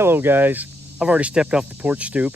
Hello guys, I've already stepped off the porch stoop.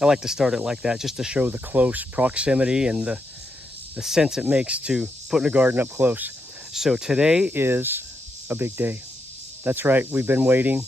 I like to start it like that just to show the close proximity and the sense it makes to putting a garden up close. So today is a big day. That's right, we've been waiting.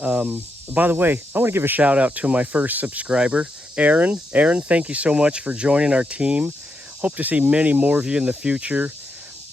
By the way, I want to give a shout out to my first subscriber, Aaron. Aaron, thank you so much for joining our team. Hope to see many more of you in the future.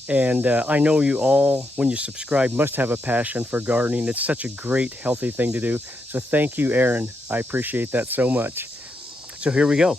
And I know you all, when you subscribe, must have a passion for gardening. It's such a great, healthy thing to do. So thank you, Aaron. I appreciate that so much. So here we go.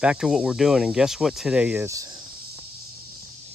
Back to what we're doing. And guess what today is?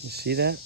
You see that?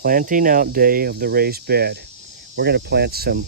Planting out day of the raised bed. We're going to plant some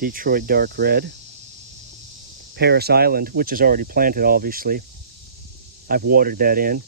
Detroit Dark Red, Paris Island, which is already planted, obviously. I've watered that in.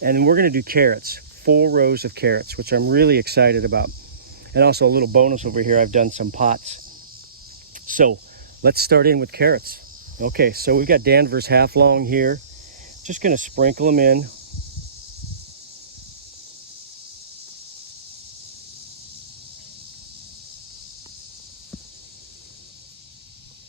And then we're going to do carrots. 4 rows of carrots, which I'm really excited about. And also a little bonus over here, I've done some pots. So let's start in with carrots. Okay, so we've got Danvers half long here. Just gonna sprinkle them in.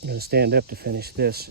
I'm gonna stand up to finish this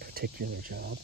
particular job.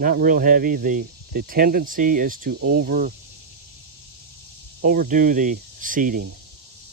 Not real heavy. The tendency is to overdo the seeding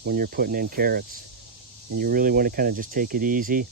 when you're putting in carrots, and you really want to kind of just take it easy.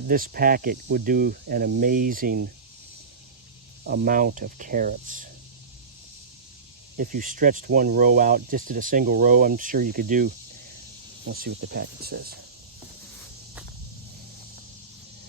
This packet would do an amazing amount of carrots. If you stretched one row out, just did a single row, I'm sure you could do, let's see what the packet says.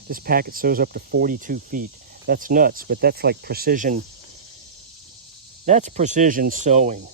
This packet sews up to 42 feet. That's nuts, but that's like precision. That's precision sewing.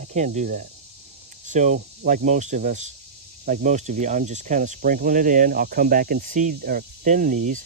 I can't do that. So, like most of us, like most of you, I'm just kind of sprinkling it in. I'll come back and seed or thin these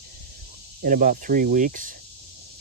in about 3 weeks.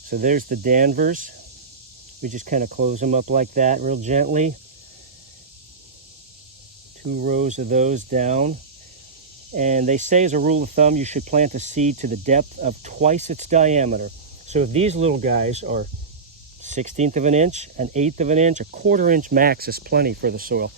So there's the Danvers. We just kind of close them up like that, real gently. 2 rows of those down. And they say, as a rule of thumb, you should plant a seed to the depth of twice its diameter. So if these little guys are 1/16 of an inch, 1/8 of an inch, 1/4 inch max is plenty for the soil.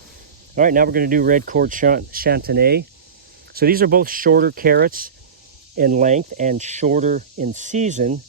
All right, now we're going to do red cord Chantenay. So these are both shorter carrots in length and shorter in season.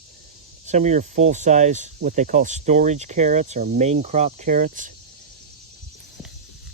Some of your full size, what they call storage carrots or main crop carrots,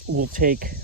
will take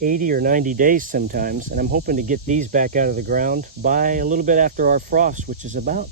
80 or 90 days sometimes. And I'm hoping to get these back out of the ground by a little bit after our frost, which is about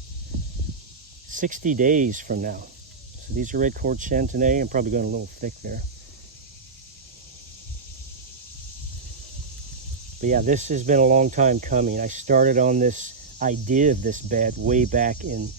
60 days from now. So these are red cord Chantenay. I'm probably going a little thick there. But yeah, this has been a long time coming. I started on this idea of this bed way back in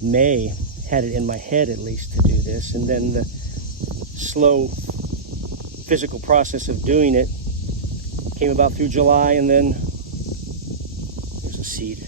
May. Had it in my head at least to do this. And then the slow physical process of doing it came about through July, and then there's a seed,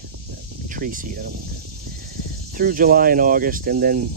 a tree seed, I don't know. Through July and August, and then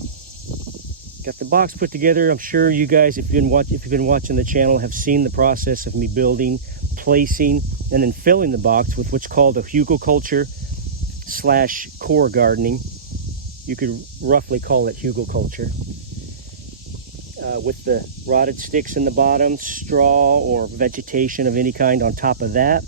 got the box put together. I'm sure you guys, if you've been watching the channel, have seen the process of me building, placing, and then filling the box with what's called a hugelkultur / core gardening. You could roughly call it hugelkultur. With the rotted sticks in the bottom, straw or vegetation of any kind on top of that,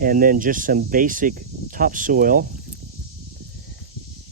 and then just some basic topsoil.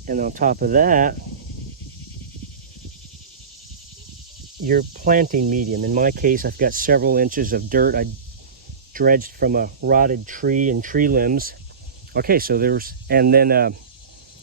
And on top of that, your planting medium. In my case, I've got several inches of dirt I dredged from a rotted tree and tree limbs. Okay, so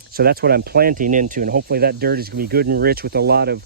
so that's what I'm planting into, and hopefully that dirt is going to be good and rich with a lot of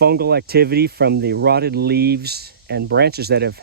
fungal activity from the rotted leaves and branches that have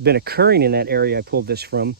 been occurring in that area I pulled this from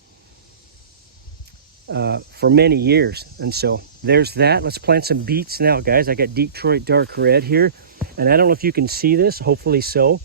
for many years. And so there's that. Let's plant some beets now, guys. I got Detroit Dark Red here, and I don't know if you can see this, hopefully so.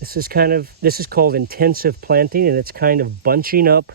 This is called intensive planting, and it's kind of bunching up,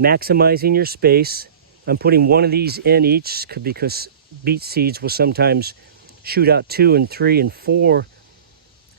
maximizing your space. I'm putting one of these in each because beet seeds will sometimes shoot out 2 and 3 and 4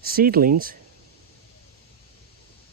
seedlings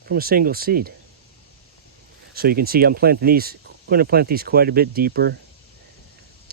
from a single seed. So you can see I'm going to plant these quite a bit deeper.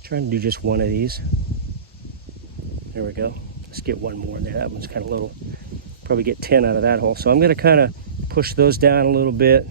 Trying to do just one of these. There we go. Let's get one more in there. That one's kind of a Probably get 10 out of that hole. So I'm going to kind of push those down a little bit.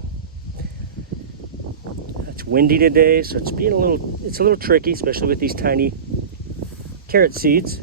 It's windy today, so it's a little tricky, especially with these tiny carrot seeds.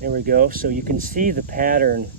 There we go. So you can see the pattern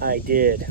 I did.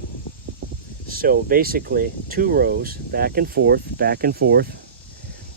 So basically 2 rows, back and forth,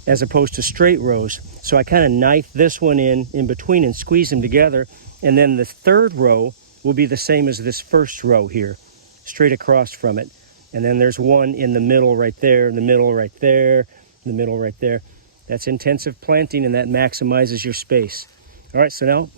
as opposed to straight rows. So I kind of knife this one in between and squeeze them together. And then the 3rd row will be the same as this first row here, straight across from it. And then there's one in the middle right there, in the middle right there, in the middle right there. That's intensive planting, and that maximizes your space. All right, so now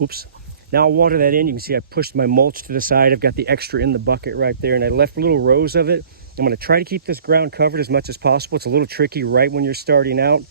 I'll water that in. You can see I pushed my mulch to the side. I've got the extra in the bucket right there, and I left little rows of it. I'm going to try to keep this ground covered as much as possible. It's a little tricky right when you're starting out,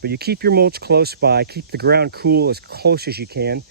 but you keep your mulch close by, keep the ground cool as close as you can.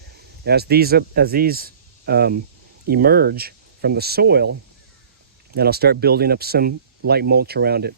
As these emerge from the soil, then I'll start building up some light mulch around it.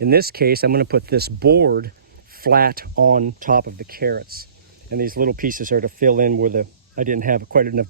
In this case, I'm going to put this board flat on top of the carrots, and these little pieces are to fill in where I didn't have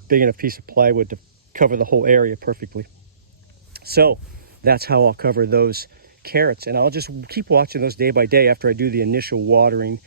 big enough piece of plywood to cover the whole area perfectly. So that's how I'll cover those carrots, and I'll just keep watching those day by day. After I do the initial watering,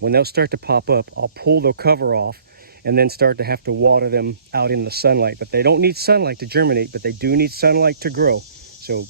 when they'll start to pop up, I'll pull the cover off and then start to have to water them out in the sunlight. But they don't need sunlight to germinate, but they do need sunlight to grow. So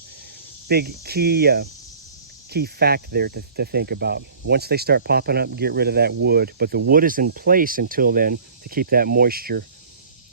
big key fact there to think about. Once they start popping up, get rid of that wood. But the wood is in place until then to keep that moisture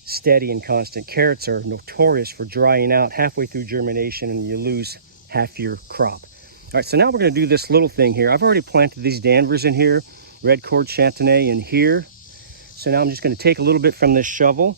steady and constant. Carrots are notorious for drying out halfway through germination, and you lose half your crop. All right, so now we're going to do this little thing here. I've already planted these Danvers in here, red cord Chantenay in here. So now I'm just going to take a little bit from this shovel,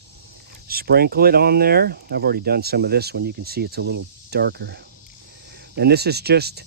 sprinkle it on there. I've already done some of this one. You can see it's a little darker. And this is just,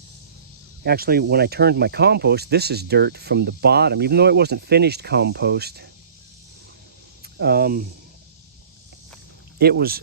actually, when I turned my compost, this is dirt from the bottom. Even though it wasn't finished compost, it was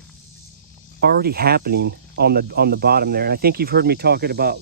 already happening on the bottom there. And I think you've heard me talking about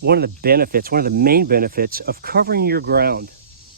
one of the main benefits of covering your ground,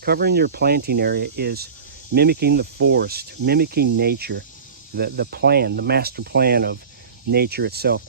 covering your planting area, is mimicking the forest, mimicking nature, the master plan of nature itself.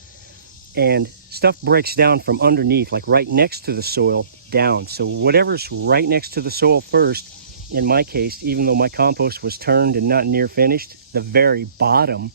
And stuff breaks down from underneath, like right next to the soil, down. So whatever's right next to the soil first, in my case, even though my compost was turned and not near finished, the very bottom,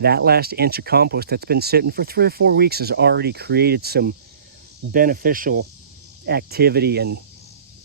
that last inch of compost that's been sitting for 3 or 4 weeks has already created some beneficial activity and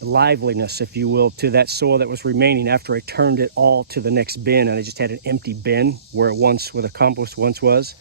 liveliness, if you will, to that soil that was remaining after I turned it all to the next bin, and I just had an empty bin where the compost once was,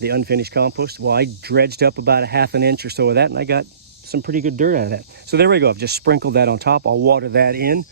the unfinished compost. Well, I dredged up about a half an inch or so of that, and I got some pretty good dirt out of that. So there we go. I've just sprinkled that on top. I'll water that in.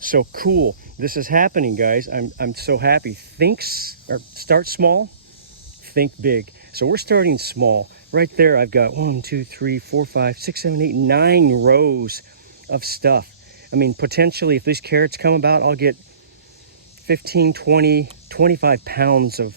So cool. This is happening, guys. I'm so happy. Start small, think big. So we're starting small. Right there, I've got 1, 2, 3, 4, 5, 6, 7, 8, 9 rows of stuff. I mean, potentially, if these carrots come about, I'll get 15, 20, 25 pounds of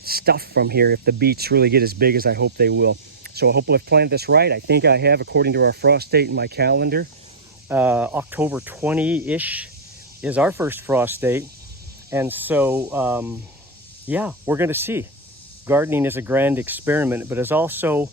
stuff from here if the beets really get as big as I hope they will. So I hope I've planned this right. I think I have, according to our frost date in my calendar. October 20-ish is our first frost date. And so, yeah, we're going to see. Gardening is a grand experiment, but it's also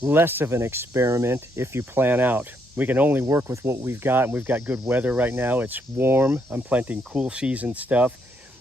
less of an experiment if you plan out. We can only work with what we've got, and we've got good weather right now. It's warm. I'm planting cool season stuff.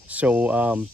So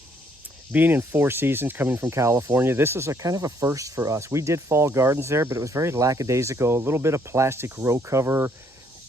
being in 4 seasons, coming from California, this is a kind of a first for us. We did fall gardens there, but it was very lackadaisical. A little bit of plastic row cover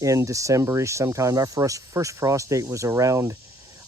in December-ish sometime. Our first frost date was around,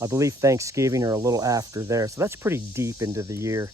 I believe, Thanksgiving or a little after there. So that's pretty deep into the year.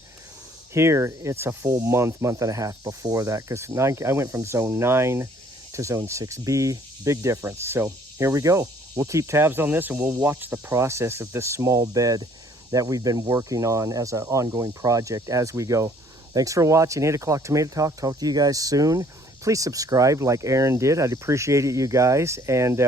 Here, it's a full month and a half before that, because I went from zone 9 to zone 6B. Big difference. So here we go. We'll keep tabs on this, and we'll watch the process of this small bed that we've been working on as an ongoing project as we go. Thanks for watching 8 o'clock Tomato Talk. Talk to you guys soon. Please subscribe like Aaron did. I'd appreciate it, you guys. And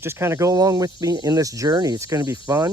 just kind of go along with me in this journey. It's going to be fun.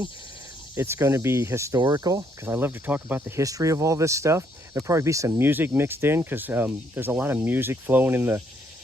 It's going to be historical, because I love to talk about the history of all this stuff. There'll probably be some music mixed in, because there's a lot of music flowing in the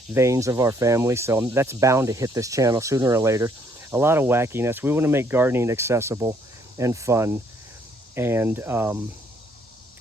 veins of our family. So that's bound to hit this channel sooner or later. a lot of wackiness. We want to make gardening accessible and fun and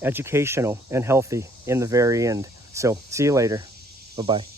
educational and healthy in the very end. So see you later. Bye-bye.